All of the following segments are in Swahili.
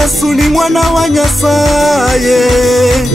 Yesu ni mwana wa Nyasaye.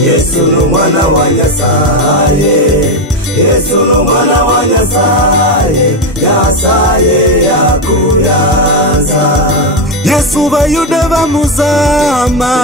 Yesu ni mwana wa Nyasaye. Yesu ni mwana wa Nyasaye. Nyasaye yakuyanza. Yesu bayuda bamuzama.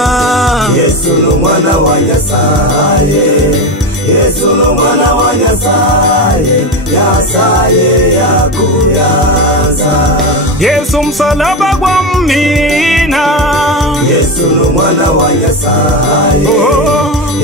Yesu ni mwana wa Nyasaye. Yesu ni mwana wa Nyasaye. Nyasaye yakuyanza. Yesu msalaba kwa mmina. Yesu ni mwana wa Nyasaye.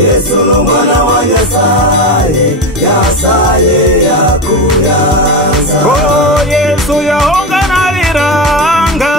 Yesu ni mwana wa Nyasaye. Nyasaye yakuyanza. Yesu yaonga na viranga.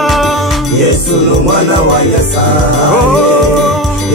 Yesu ni mwana wa Nyasaye.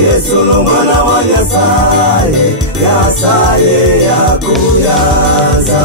Yesu ni mwana wa Nyasaye. Nyasaye yakuyanza.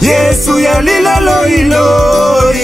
Yesu yalila loiloi.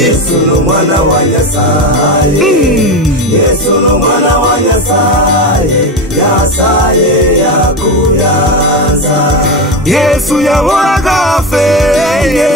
Yesu ni mwana wa Nyasaye. Yesu ni mwana wa Nyasaye. Nyasaye yakuyanza. Yesu yaworaga feye.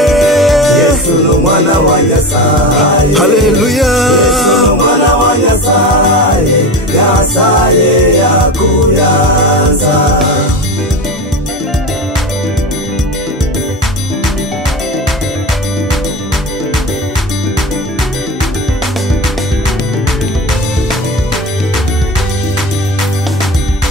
Yesu ni mwana wa Nyasaye. Haleluya. Yesu ni mwana wa Nyasaye. Nyasaye yakuyanza.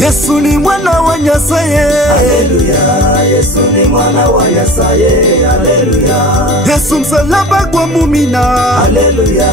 Yesu ni mwana wa Nyasaye. Haleluya. Yesu ni mwana wa Nyasaye. Haleluya. Yesu msalaba kwa mumina. Haleluya.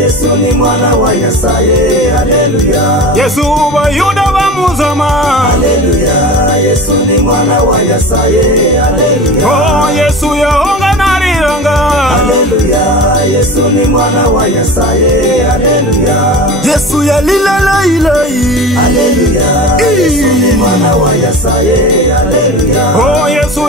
Yesu ni mwana wa Nyasaye. Haleluya. Yesu bayuda bamuzama. Haleluya. Yesu ni mwana wa Nyasaye. Haleluya. Yesu yaonga na viranga. Haleluya. Yesu ni mwana wa Nyasaye. Haleluya. Yesu yalila loiloi. Haleluya. Yesu ni mwana wa Nyasaye. Haleluya. Yesu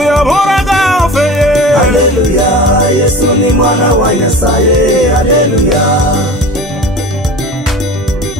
yaworaga feye. Haleluya. Yesu ni mwana wa Nyasaye. Haleluya.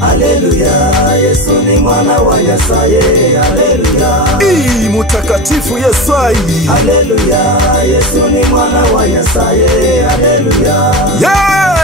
Haleluya. Yesu ni mwana wa Nyasaye. Haleluya. Mutakatifu Yesu ai. Haleluya. Yesu ni mwana wa Nyasaye. Haleluya.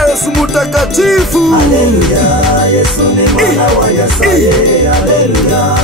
Yesu mutakatifu. Haleluya. Yesu ni mwana wa Nyasaye. Haleluya.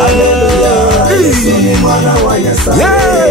Haleluya. Yesu ni mwana wa Nyasaye.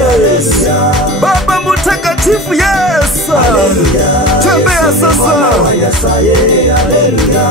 Haleluya. Baba mutakatifu Yesu. Haleluya. Tembea sasa. Mwana wa Nyasaye. Haleluya.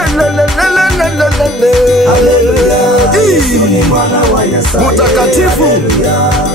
Haleluya. Yesu ni mwana wa Nyasaye. Mutakatifu.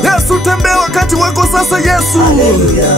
Yesu tembea wakati wako sasa Yesu. Haleluya.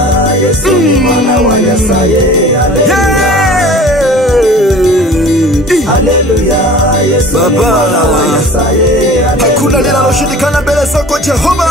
Yesu ni mwana wa Nyasaye. Haleluya. Yesu ni mwana wa Nyasaye. Hakuna linaloshindikana mbele zako Jehova.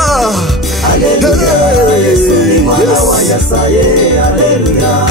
Haleluya. Yesu ni mwana wa Nyasaye. Haleluya.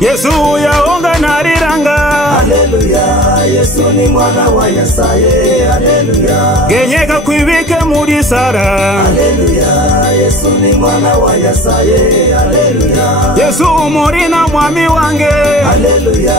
Yesu yaonga na viranga. Haleluya. Yesu ni mwana wa Nyasaye. Haleluya. Genyeka kwibike muri sara. Haleluya. Yesu ni mwana wa Nyasaye. Haleluya. Yesu muri na mwami wange. Haleluya.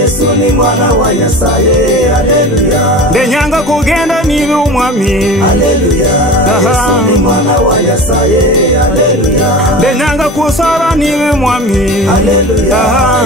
Yesu ni mwana wa Nyasaye. Haleluya. Ndenyanga kugenda nibe umwami. Haleluya. Yesu ni mwana wa Nyasaye. Haleluya. Ndenyanga kusara nibe umwami. Haleluya.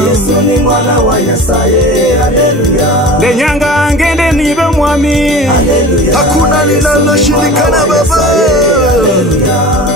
Yesu ni mwana wa Nyasaye. Haleluya. Ndenyanga ngende nibe umwami. Haleluya. Hakuna linaloshindikana Baba. Haleluya.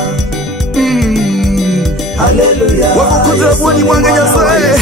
Haleluya. Wakukuza bwani mwange Nyasaye.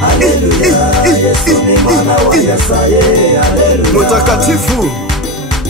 Haleluya. Yesu ni mwana wa Nyasaye. Haleluya. Mutakatifu.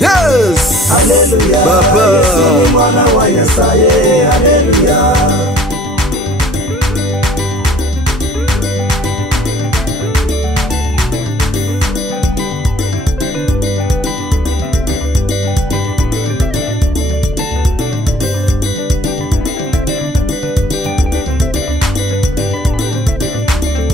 Yes. Haleluya. Baba. Yesu ni mwana wa Nyasaye. Haleluya.